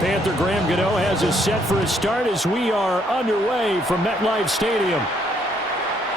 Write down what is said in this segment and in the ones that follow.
Panther Graham Gano has us set for a start as we are underway from MetLife Stadium.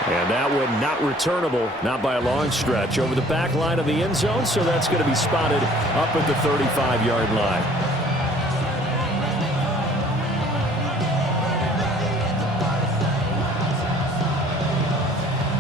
And that one not returnable, not by a long stretch, over the back line of the end zone, so that's going to be spotted up at the 35-yard line.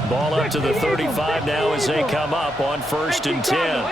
Ball up to the 35 now as they come up on 1st and 10.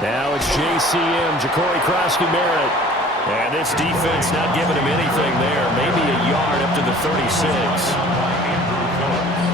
Now it's JCM, Ja'Cory Krosky-Merritt. And this defense not giving him anything there. Maybe a yard up to the 36.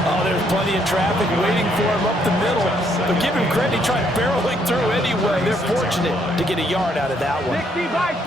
Oh, there's plenty of traffic waiting for him up the middle. But give him credit, he tried barreling through anyway. They're fortunate to get a yard out of that one.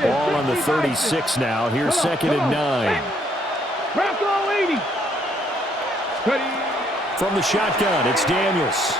Ball on the 36 now. Here's 2nd and 9. From the shotgun, it's Daniels.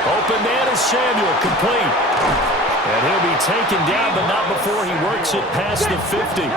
Open man is Samuel, complete. And he'll be taken down, but not before he works it past the 50.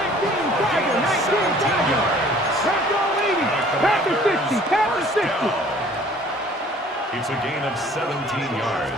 It's a gain of 17 yards.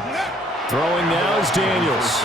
Throwing now is Daniels.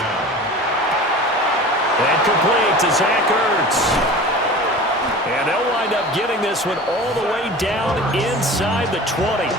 And complete to Zach Ertz. And they'll wind up getting this one all the way down inside the 20.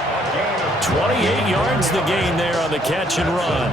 28 yards the gain there on the catch and run.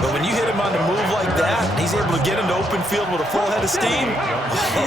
But when you hit him on the move like that, he's able to get into open field with a full head of steam.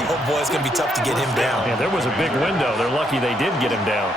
Oh, boy, it's going to be tough to get him down. Yeah, there was a big window. They're lucky they did get him down.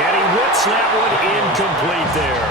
And he whips that one incomplete there.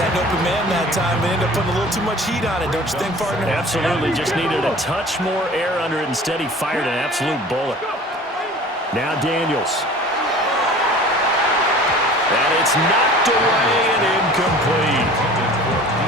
Had an open man that time, but ended up putting a little too much heat on it, don't you think, partner? Absolutely. Just needed a touch more air under it. Instead, he fired an absolute bullet. Now Daniels. And it's knocked away and incomplete.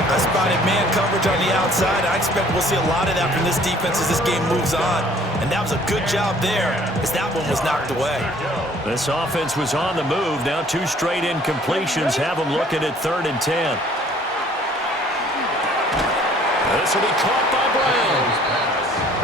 I spotted man coverage on the outside. I expect we'll see a lot of that from this defense as this game moves on. And that was a good job there as that one was knocked away. This offense was on the move. Now 2 straight incompletions have them looking at 3rd and 10. This will be caught by Brown.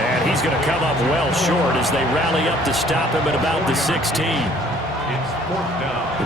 And he's going to come up well short as they rally up to stop him at about the 16.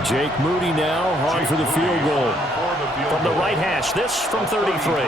Jake Moody now on for the field goal. From the right hash, this from 33.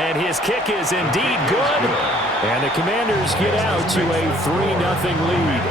And his kick is indeed good. And the Commanders get out to a 3-0 lead.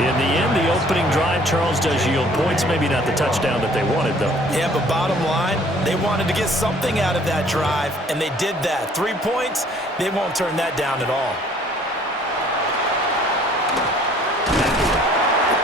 In the end, the opening drive, Charles, does yield points. Maybe not the touchdown that they wanted, though. Yeah, but bottom line, they wanted to get something out of that drive, and they did that. 3 points, they won't turn that down at all.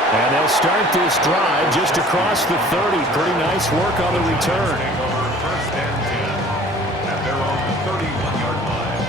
And they'll start this drive just across the 30. Pretty nice work on the return. First and 10. And they're on the 31-yard line.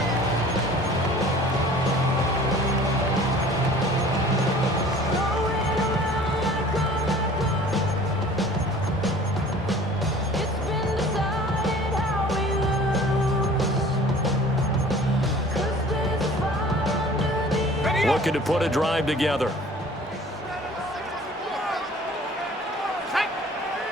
Looking to put a drive together.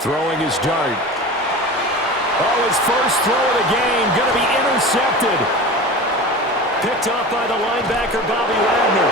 Throwing his dart. Oh, his first throw of the game. Going to be intercepted. Picked off by the linebacker, Bobby Wagner.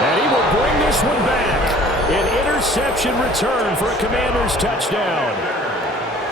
And he will bring this one back. An interception return for a Commanders touchdown.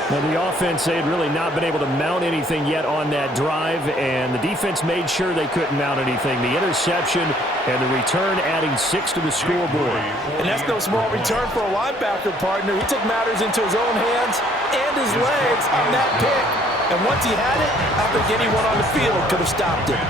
Now, the offense, they had really not been able to mount anything yet on that drive, and the defense made sure they couldn't mount anything. The interception and the return adding 6 to the scoreboard. And that's no small return for a linebacker, partner. He took matters into his own hands and his legs on that pick. And once he had it, I think anyone on the field could have stopped it.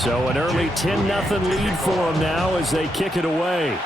So an early 10-0 lead for them now as they kick it away.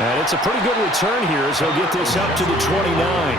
And it's a pretty good return here as he'll get this up to the 29.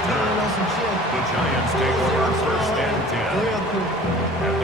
The Giants take over first and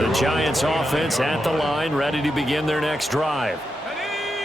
10. The Giants offense at the line, ready to begin their next drive.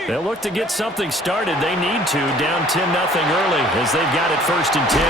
They'll look to get something started. They need to, down 10-0 early as they've got it 1st and 10.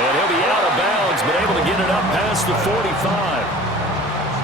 And he'll be out of bounds, but able to get it up past the 45.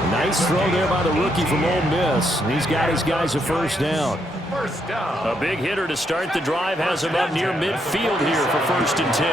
A nice throw there by the rookie from Ole Miss. He's got his guys a first down. first down. A big hitter to start the drive has him up near midfield here for 1st and 10.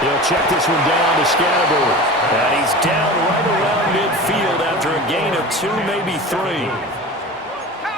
He'll check this one down to Scatterbury. And he's down right around midfield after a gain of 2, maybe 3.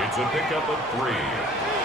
It's a pickup of 3.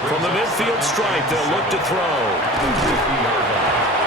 From the midfield stripe, they'll look to throw.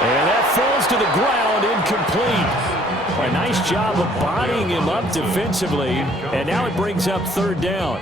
And that falls to the ground, incomplete. A nice job of bodying him up defensively, and now it brings up 3rd down.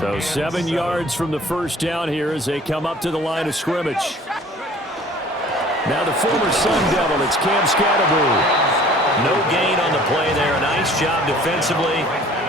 So 7 yards from the 1st down here as they come up to the line of scrimmage. Now the former Sun Devil, it's Cam Scatterbury. No gain on the play there. A nice job defensively,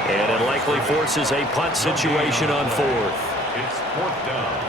and it likely forces a punt situation on 4th. It's 4th down.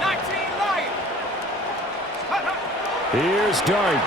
Here's Dart.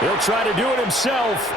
He'll try to do it himself.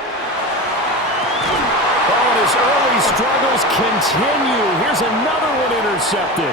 Oh, and his early struggles continue. Here's another one intercepted.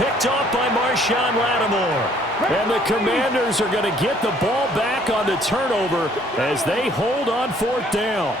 Picked off by Marshawn Lattimore. And the Commanders are going to get the ball back on the turnover as they hold on 4th down.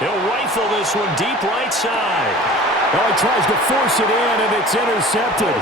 He'll rifle this one deep right side. Oh, he tries to force it in, and it's intercepted.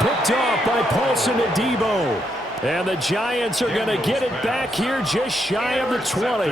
Picked off by Paulson Adebo. And the Giants are going to get it back here just shy of the 20.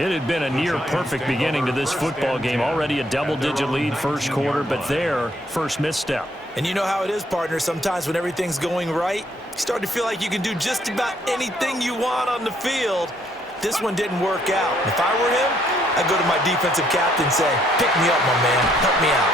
It had been a near-perfect beginning to this football game. Already a double-digit lead first quarter, but their first misstep. And you know how it is, partner. Sometimes when everything's going right, you start to feel like you can do just about anything you want on the field. This one didn't work out. If I were him, I'd go to my defensive captain and say, pick me up, my man. Help me out.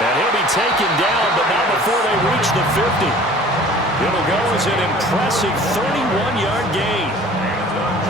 And he'll be taken down, but not before they reach the 50. It'll go as an impressive 31-yard gain.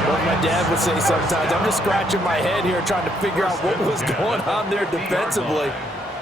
What my dad would say sometimes, I'm just scratching my head here trying to figure out what was going on there defensively.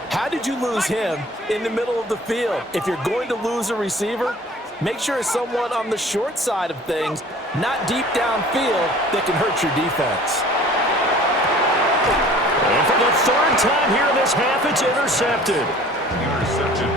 How did you lose him in the middle of the field? If you're going to lose a receiver, make sure it's someone on the short side of things, not deep downfield, that can hurt your defense. And for the 3rd time here in this half, it's intercepted.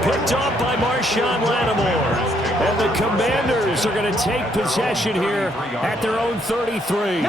Picked off by Marshawn Lattimore. And the Commanders are going to take possession here at their own 33.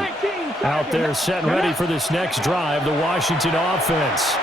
Out there set and ready for this next drive, the Washington offense.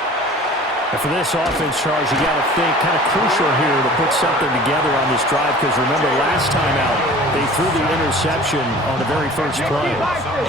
And for this offense, Charles, you got to think kind of crucial here to put something together on this drive, because remember last time out, they threw the interception on the very first play.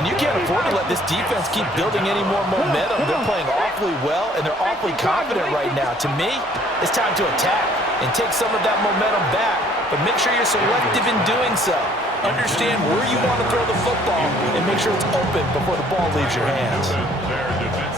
And you can't afford to let this defense keep building any more momentum. They're playing awfully well, and they're awfully confident right now. To me, it's time to attack and take some of that momentum back, but make sure you're selective in doing so. Understand where you want to throw the football and make sure it's open before the ball leaves your hands.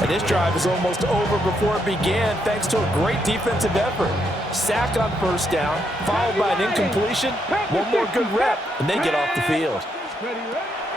And this drive is almost over before it began thanks to a great defensive effort. Sack on 1st down, followed by an incompletion, one more good rep, and they get off the field.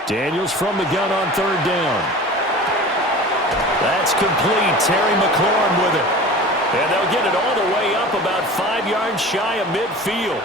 Daniels from the gun on 3rd down. That's complete. Terry McLaurin with it. And they'll get it all the way up about 5 yards shy of midfield.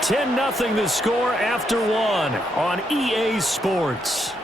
10-0 the score after 1 on EA Sports.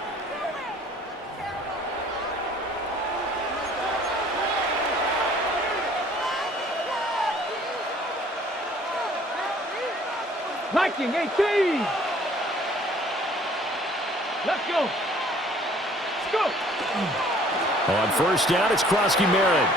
Viking 18. Let's go. Let's go. On 1st down, it's Krosky-Merritt.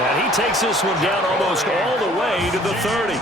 And he takes this one down almost all the way to the 30.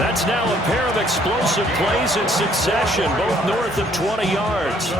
That's now a pair of explosive plays in succession, both north of 20 yards.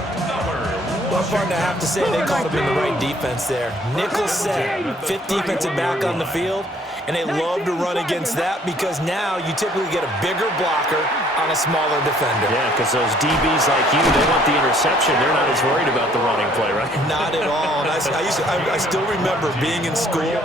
Well, partner, I have to say they called him in the right defense there. Nickel set, 5th defensive back on the field, and they love to run against that because now you typically get a bigger blocker on a smaller defender. Yeah, because those DBs like you, they want the interception. They're not as worried about the running play, right? Not at all. And I still remember being in school,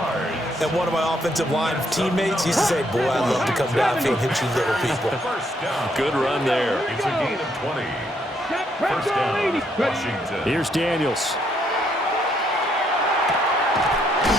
and one of my offensive line teammates used to say, boy, I'd love to come downfield and hit you little people. Good run there. It's a gain of 20. First down, Washington. Here's Daniels.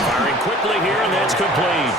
Firing quickly here, and that's complete.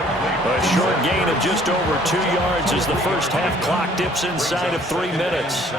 A short gain of just over 2 yards as the first half clock dips inside of 3 minutes.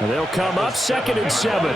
And they'll come up 2nd and 7.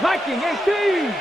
Viking 18.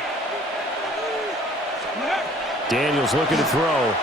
Daniels looking to throw.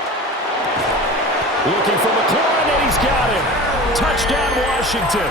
Looking for McLaurin, and he's got him. Touchdown, Washington.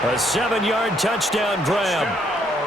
A 7-yard touchdown grab.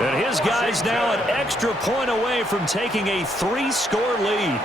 And his guys now an extra point away from taking a 3-score lead.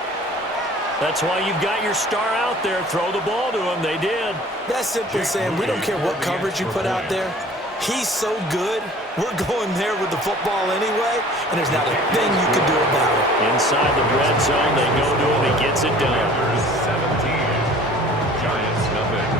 That's why you've got your star out there. Throw the ball to him. They did. That's simply saying we don't care what coverage you put out there. He's so good, we're going there with the football anyway, and there's not a thing you can do about it. Inside the red zone, they go to him. He gets it done. 17. Giants nothing.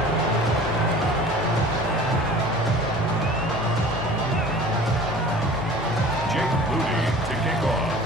Jake Moody to kick off.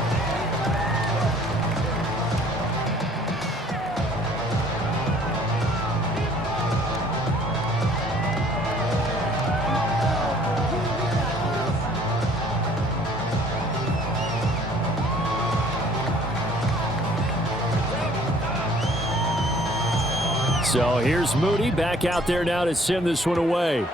So here's Moody back out there now to send this one away.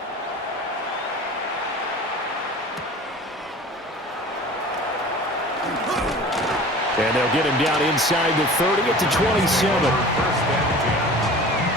And they'll get him down inside the 30 at the 27. First and 10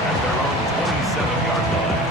at their own 27-yard line.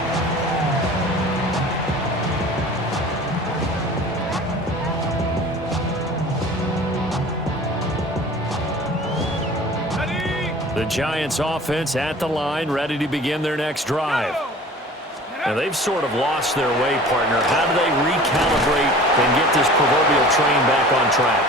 The Giants offense at the line, ready to begin their next drive. And they've sort of lost their way, partner. How do they recalibrate and get this proverbial train back on track?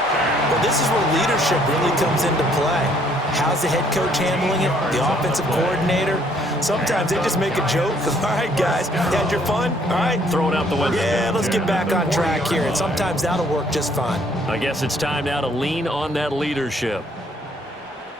Well, this is where leadership really comes into play. How's the head coach handling it? The offensive coordinator? Sometimes they just make a joke. All right, guys, you had your fun? All right. Throw it out the window. Yeah, let's get back on track here. And sometimes that'll work just fine. I guess it's time now to lean on that leadership.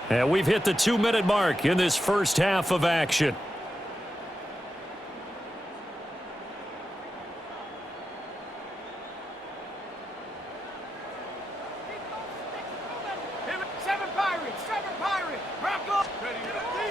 And we've hit the 2-minute mark in this first half of action.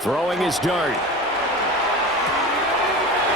Throwing his dart.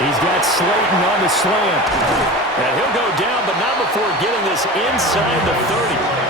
He's got Slayton on the slant. And he'll go down, but not before getting this inside the 30.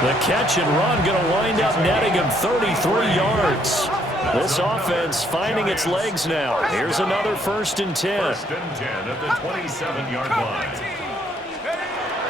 The catch and run going to wind up netting him 33 yards. This offense finding its legs now. Here's another 1st and 10. 1st and 10 at the 27-yard line.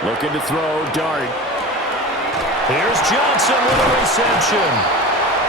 Looking to throw, dart. Here's Johnson with a reception.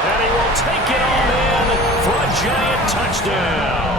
And he will take it on in for a Giant touchdown.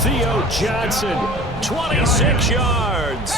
Theo Johnson, 26 yards.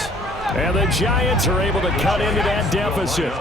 And the Giants are able to cut into that deficit.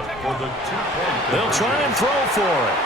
They'll try and throw for it.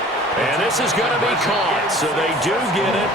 And this is going to be caught, so they do get it.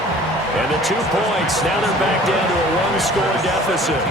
And the 2 points, now they're back down to a 1-score deficit.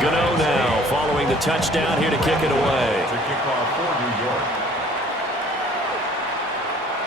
Gano now following the touchdown here to kick it away. To kick off for New York.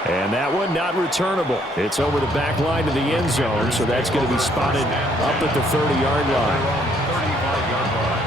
And that one not returnable. It's over the back line to the end zone, so that's going to be spotted up at the 30-yard line. 35-yard line.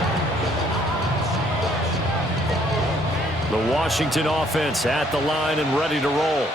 The Washington offense at the line and ready to roll.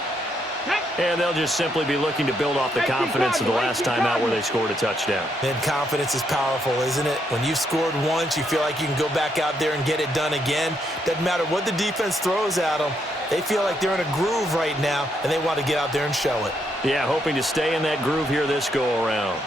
And they'll just simply be looking to build off the confidence of the last time out where they scored a touchdown. And confidence is powerful, isn't it? When you've scored once, you feel like you can go back out there and get it done again. Doesn't matter what the defense throws at them. They feel like they're in a groove right now, and they want to get out there and show it. Yeah, hoping to stay in that groove here this go-around.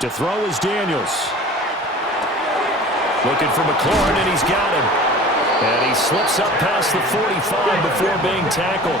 To throw is Daniels. Looking for McLaurin, and he's got him. And he slips up past the 45 before being tackled. 13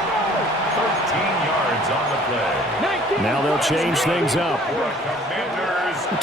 yards on the play. Now they'll change things up.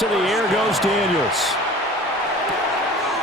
To the air goes Daniels.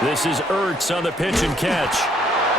This is Ertz on the pitch and catch.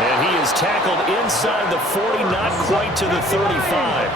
And he is tackled inside the 40, not quite to the 35.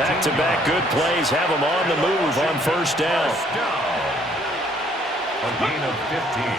Back-to-back good plays have him on the move on 1st down. A gain of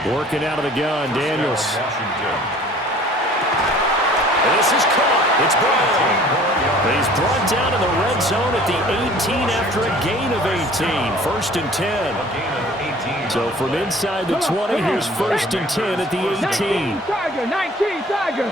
15. Working out of the gun, Daniels. Washington. This is caught. It's Brown. He's brought down in the red zone at the 18 after a gain of 18. 1st and 10. A gain of 18. So from inside the 20, here's 1st and 10 at the 18. 19 Tiger.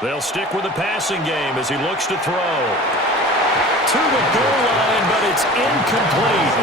They'll stick with the passing game as he looks to throw. To the goal line, but it's incomplete.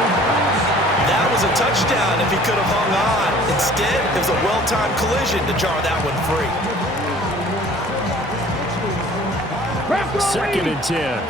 That was a touchdown if he could have hung on. Instead, it was a well-timed collision to jar that one free. 2nd and 10.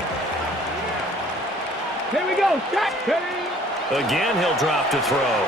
Here we go. Shot. Ready. Again, he'll drop to throw.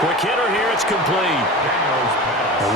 Quick hitter here. It's complete.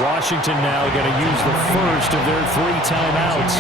Washington now going to use the first of their 3 timeouts,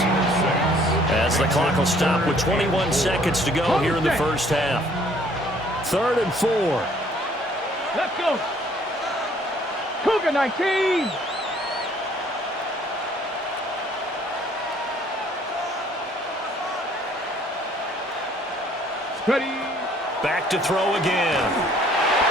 as the clock will stop with 21 seconds to go here in the first half. 3rd and 4. Let's go. Cougar 19. Ready. Back to throw again.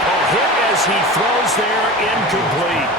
A hit as he throws there, incomplete.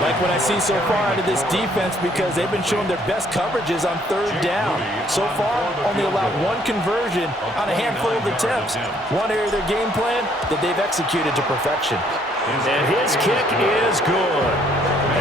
Like what I see so far out of this defense, because they've been showing their best coverages on 3rd down. So far, only allowed 1 conversion on a handful of attempts. One area of their game plan that they've executed to perfection. And his kick is good.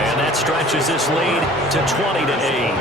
And that stretches this lead to 20-8.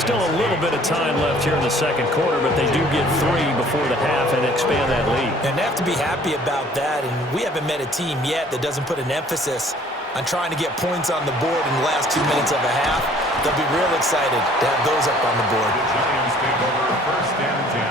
Still a little bit of time left here in the 2nd quarter, but they do get 3 before the half and expand that lead. And they have to be happy about that, and we haven't met a team yet that doesn't put an emphasis on trying to get points on the board in the last 2 minutes of a half. They'll be real excited to have those up on the board. The Giants take over 1st and 10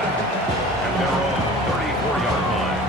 at their own 34-yard line.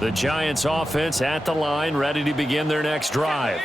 The Giants offense at the line, ready to begin their next drive.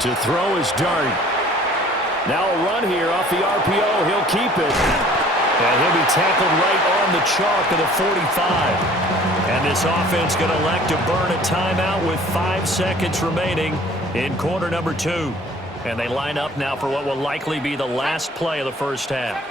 To throw is Dart. Now a run here off the RPO. He'll keep it. And he'll be tackled right on the chalk of the 45. And this offense going to elect to burn a timeout with 5 seconds remaining in quarter number 2. And they line up now for what will likely be the last play of the first half.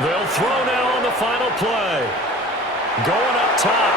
They'll throw now on the final play. Going up top.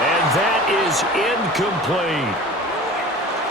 And that is incomplete.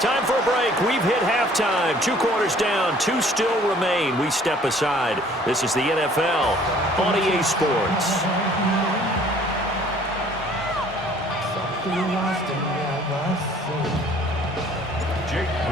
Time for a break. We've hit halftime. 2 quarters down. 2 still remain. We step aside. This is the NFL on EA Sports.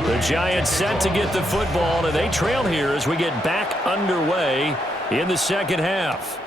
The Giants set to get the football, and they trail here as we get back underway in the 2nd half.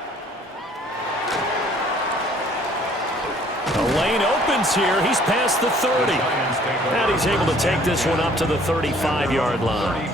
The lane opens here. He's past the 30. And he's able to take this one up to the 35-yard line.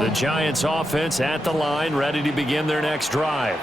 The Giants offense at the line, ready to begin their next drive.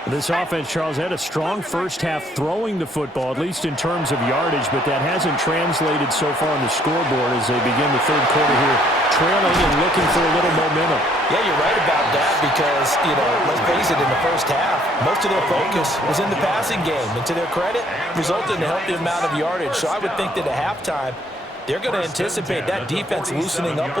This offense, Charles, had a strong first half throwing the football, at least in terms of yardage, but that hasn't translated so far on the scoreboard as they begin the 3rd quarter here, trailing and looking for a little momentum. Yeah, you're right about that because, let's face it, in the first half, most of their focus was in the passing game. And to their credit, resulted in a healthy amount of yardage. So I would think that at halftime, they're going to anticipate that defense loosening up a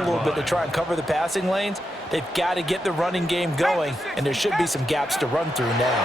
little bit to try and cover the passing lanes. They've got to get the running game going, and there should be some gaps to run through now.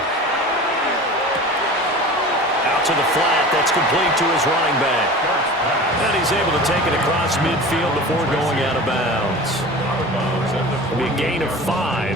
Out to the flat. That's complete to his running back. And he's able to take it across midfield before going out of bounds. It'll be a gain of 5,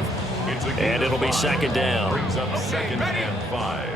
and it'll be 2nd down. Brings up 2nd and 5.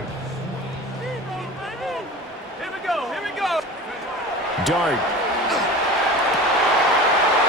Here we go. Dart.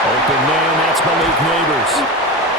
Open man, that's Malik Neighbors.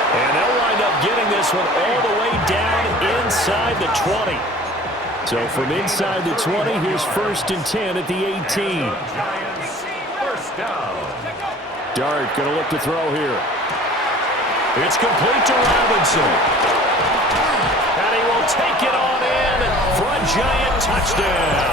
And they'll wind up getting this one all the way down inside the 20. So from inside the 20, here's 1st and 10 at the 18. Giants, 1st down. Dart going to look to throw here. It's complete to Robinson. And he will take it on in for a Giant touchdown.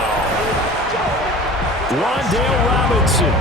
Rondale Robinson.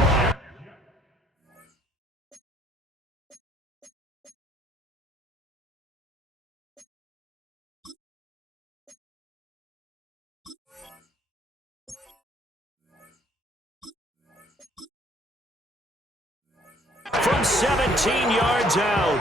From 17 yards out.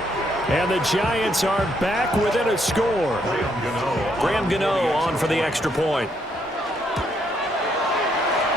And the Giants are back within a score. Graham Gano on for the extra point.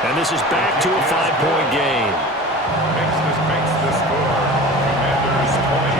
And this is back to a 5-point game. Makes the score. Commanders 20,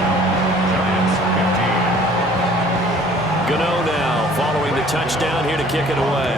Giants 15. Gano now following the touchdown here to kick it away.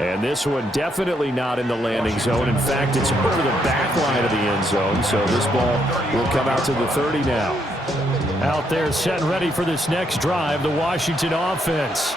And this one definitely not in the landing zone. In fact, it's over the back line of the end zone. So this ball will come out to the 30 now. Out there set and ready for this next drive, the Washington offense.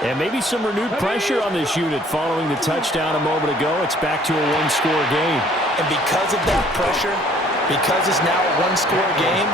And maybe some renewed pressure on this unit following the touchdown a moment ago. It's back to a one-score game. And because of that pressure, because it's now a one-score game,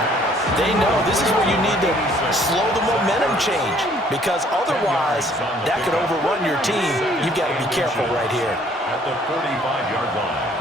they know this is where you need to slow the momentum change, because otherwise that could overrun your team. You've got to be careful right here. At the 45-yard line.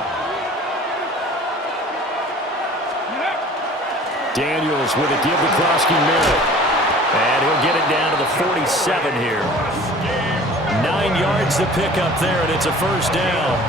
Daniels with a give to Krosky-Merritt. And he'll get it down to the 47 here. 9 yards to pick up there, and it's a first down.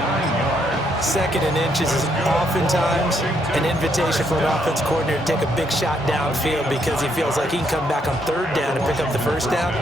Second and inches is oftentimes an invitation for an offense coordinator to take a big shot downfield because he feels like he can come back on third down and pick up the first down.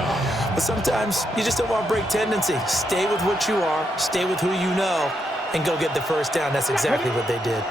But sometimes you just don't want to break tendency. Stay with what you are, stay with who you know, and go get the first down. That's exactly what they did.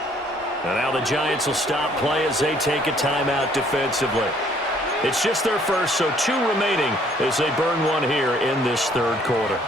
And now the Giants will stop play as they take a timeout defensively. It's just their first, so 2 remaining as they burn one here in this third quarter.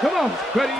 Come on, ready.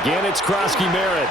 Again, it's Krosky-Merritt.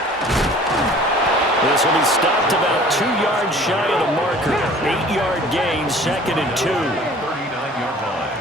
This will be stopped about 2 yards shy of the marker. 8-yard gain, 2nd and 2. 39-yard line.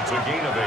It's a gain of 8.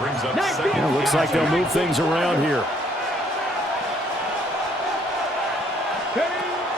Brings up second. It looks like they'll move things around here.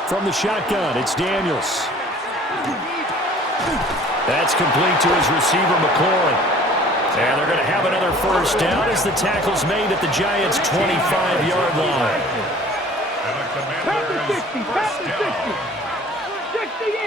From the shotgun, it's Daniels. That's complete to his receiver, McLaurin. And they're going to have another first down as the tackle's made at the Giants' 25-yard line. And the Commanders first down.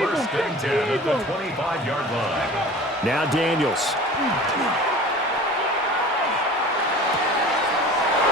1st and 10 at the 25-yard line. Now Daniels.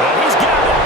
And he's got it.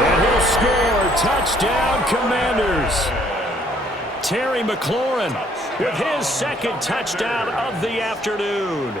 And he'll score. Touchdown, Commanders. Terry McLaurin with his 2nd touchdown of the afternoon.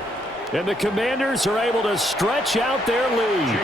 And the Commanders are able to stretch out their lead.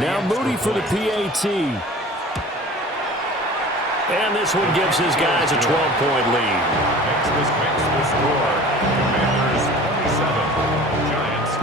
Now Moody for the PAT. And this one gives his guys a 12-point lead. Next makes the score. Commanders 27, Giants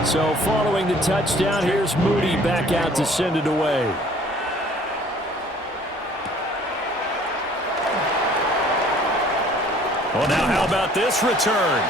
15. So following the touchdown, here's Moody back out to send it away. Well, now how about this return?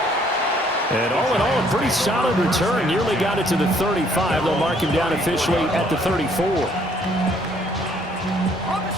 And all in all, a pretty solid return. Nearly got it to the 35. They'll mark him down officially at the 34.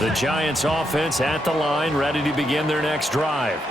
The Giants offense at the line, ready to begin their next drive.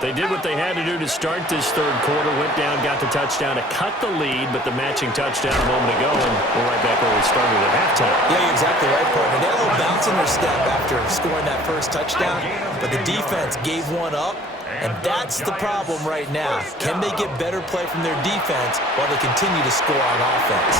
They did what they had to do to start this third quarter, went down, got the touchdown to cut the lead, but the matching touchdown a moment ago, and we're right back where we started at halftime. Yeah, you're exactly right, partner. They had a little bounce in their step after scoring that first touchdown, but the defense gave one up. And that's the problem right now. Can they get better play from their defense while they continue to score on offense?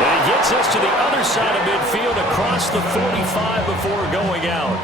And he gets us to the other side of midfield across the 45 before going out.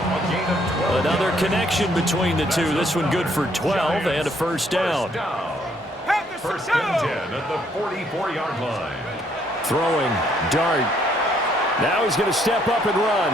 Another connection between the two. This one good for 12 and a first down. 1st and 10 at the 44-yard line. Throwing, Dart. Now he's going to step up and run.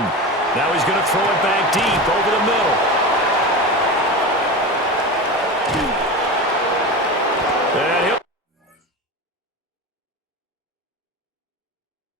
Now he's going to throw it back deep